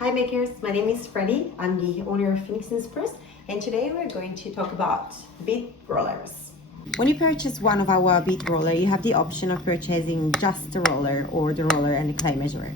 Hi makers, my name is Freddie. I'm the owner of Phoenix Spruce, and today we're going to talk about bead rollers. When you purchase one of our bead roller, you have the option of purchasing just the roller or the roller and the clay measurer.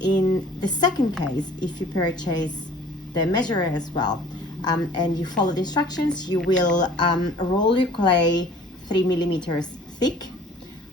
In the second case, if you purchase the measurer as well and you follow the instructions, you will roll your clay 3 millimeters thick.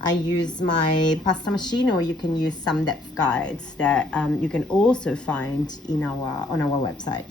I use my pasta machine, or you can use some depth guides that you can also find on our website.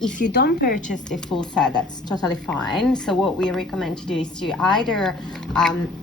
If you don't purchase the full set, that's totally fine. So what we recommend to do is to either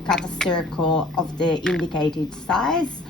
cut a circle of the indicated size.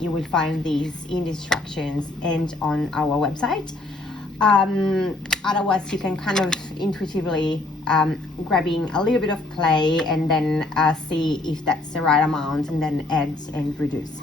You will find these in the instructions and on our website. Otherwise, you can kind of intuitively grabbing a little bit of clay and then see if that's the right amount, and then add and reduce.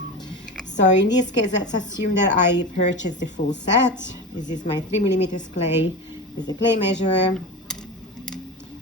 So in this case, let's assume that I purchased the full set. This is my 3 millimeters clay. This is the clay measure.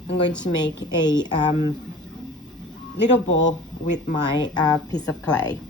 I'm going to make a little ball with my piece of clay.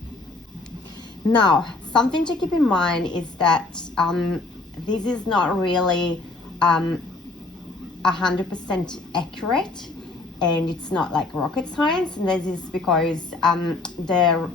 Now, something to keep in mind is that this is not really 100% accurate, and it's not like rocket science. And this is because the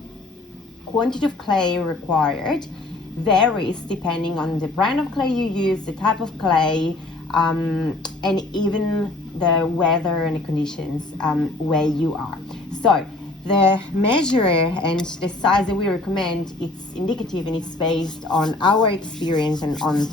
quantity of clay required varies depending on the brand of clay you use, the type of clay, and even the weather and the conditions where you are. So the measure and the size that we recommend, it's indicative and it's based on our experience and on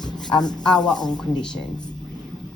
our own conditions.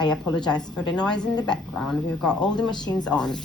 I apologize for the noise in the background. We've got all the machines on.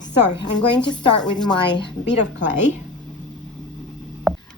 So I'm going to start with my bit of clay.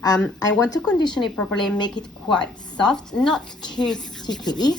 I want to condition it properly and make it quite soft, not too sticky,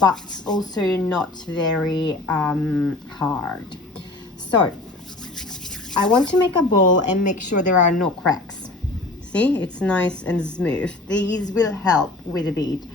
but also not very hard. So I want to make a ball and make sure there are no cracks. See, it's nice and smooth. These will help with the bead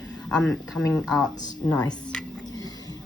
coming out nice.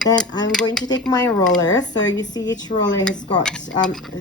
Then I'm going to take my roller. So you see each roller has got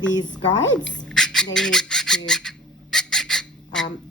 these guides. They need to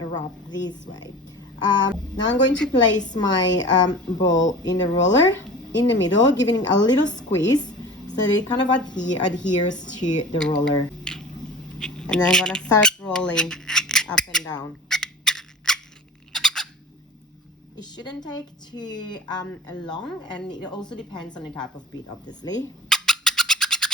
wrap this way. Now I'm going to place my ball in the roller in the middle, giving a little squeeze so that it kind of adheres to the roller. And then I'm going to start rolling up and down. It shouldn't take too long, and it also depends on the type of bead, obviously.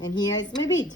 And here is my bead.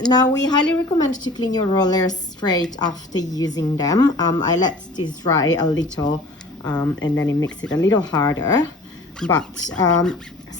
Now we highly recommend to clean your rollers straight after using them. I let this dry a little and then it makes it a little harder, but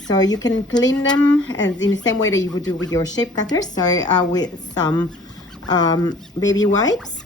so you can clean them as in the same way that you would do with your shape cutter, so with some baby wipes.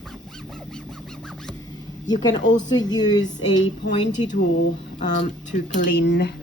You can also use a pointy tool to clean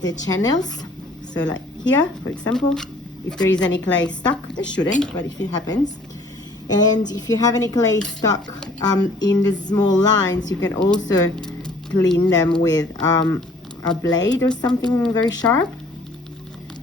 the channels, so like here for example. If there is any clay stuck, there shouldn't, but if it happens. And if you have any clay stuck in the small lines, you can also clean them with a blade or something very sharp.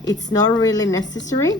It's not really necessary.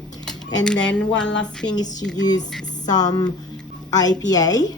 And then one last thing is to use some IPA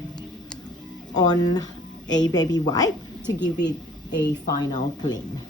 on a baby wipe to give it a final clean.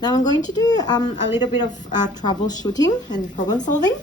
Now I'm going to do a little bit of troubleshooting and problem solving.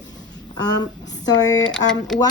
One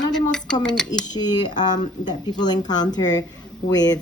of the most common issues that people encounter with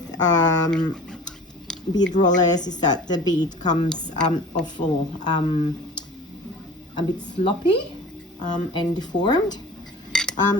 bead rollers is that the bead comes awful a bit sloppy and deformed.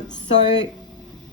So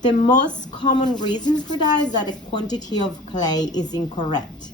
the most common reason for that is that the quantity of clay is incorrect.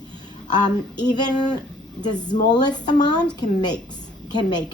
Even the smallest amount can make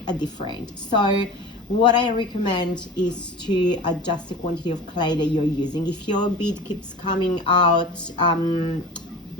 a difference. So what I recommend is to adjust the quantity of clay that you're using. If your bead keeps coming out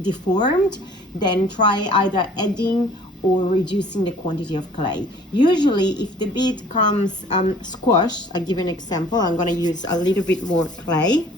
deformed, then try either adding or reducing the quantity of clay. Usually if the bead comes squashed, I'll give you an example. I'm going to use a little bit more clay.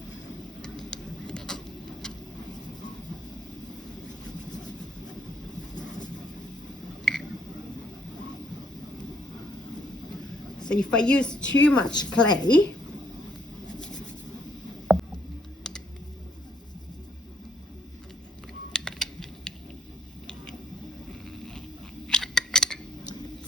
So if I use too much clay,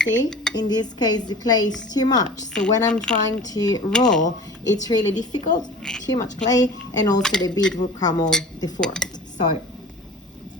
see, in this case the clay is too much, so when I'm trying to roll it's really difficult, too much clay, and also the bead will come all deformed. So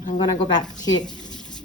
I'm gonna go back to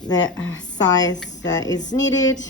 the size that is needed.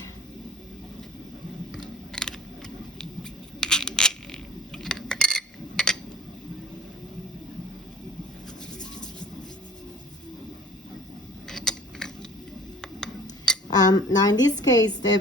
Now in this case the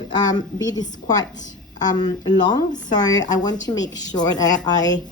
bead is quite long, so I want to make sure that I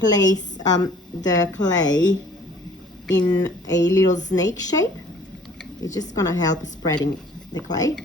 place the clay in a little snake shape. It's just gonna help spreading the clay.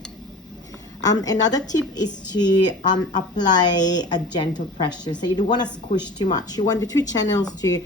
Another tip is to apply a gentle pressure, so you don't want to squish too much. You want the two channels to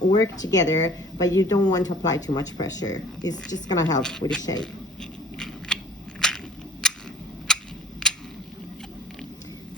work together, but you don't want to apply too much pressure. It's just gonna help with the shape.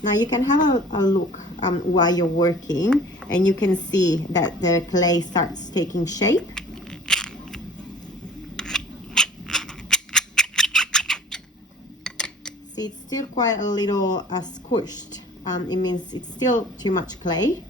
Now you can have a look while you're working, and you can see that the clay starts taking shape. See, it's still quite a little squished. It means it's still too much clay.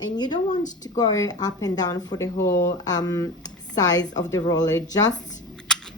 And you don't want to go up and down for the whole size of the roller, just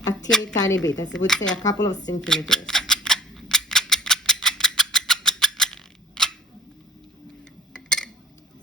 a teeny tiny bit, as I would say a couple of centimeters.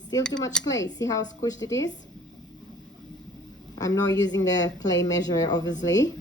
Still too much clay. See how squished it is? I'm not using the clay measure, obviously.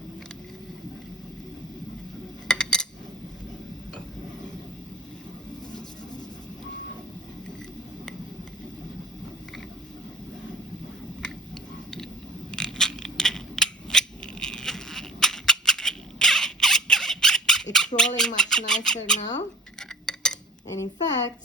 It's rolling much nicer now, and in fact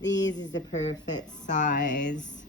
this is the perfect size.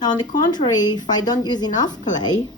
Now on the contrary, if I don't use enough clay,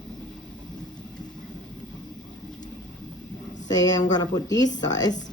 say I'm gonna put this size,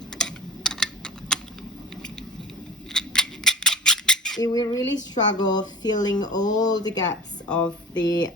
it will really struggle filling all the gaps of the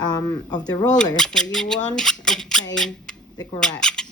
roller, so you won't obtain the correct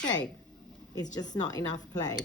shape. It's just not enough clay.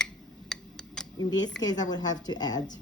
In this case I would have to add.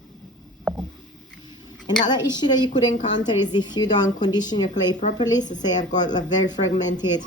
Another issue that you could encounter is if you don't condition your clay properly. So say I've got a very fragmented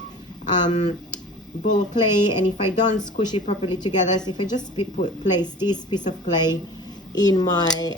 ball of clay, and if I don't squish it properly together, so if I just place this piece of clay in my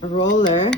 roller,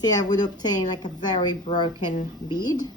see, I would obtain like a very broken bead,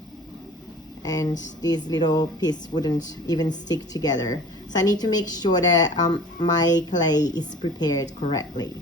and this little piece wouldn't even stick together. So I need to make sure that my clay is prepared correctly.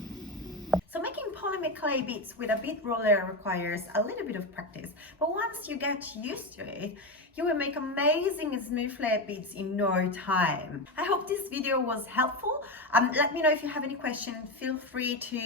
So making polymer clay beads with a bead roller requires a little bit of practice, but once you get used to it, you will make amazing smooth layer beads in no time. I hope this video was helpful. Let me know if you have any questions. Feel free to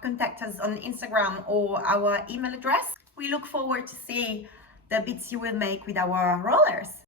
contact us on Instagram or our email address. We look forward to seeing the beads you will make with our rollers.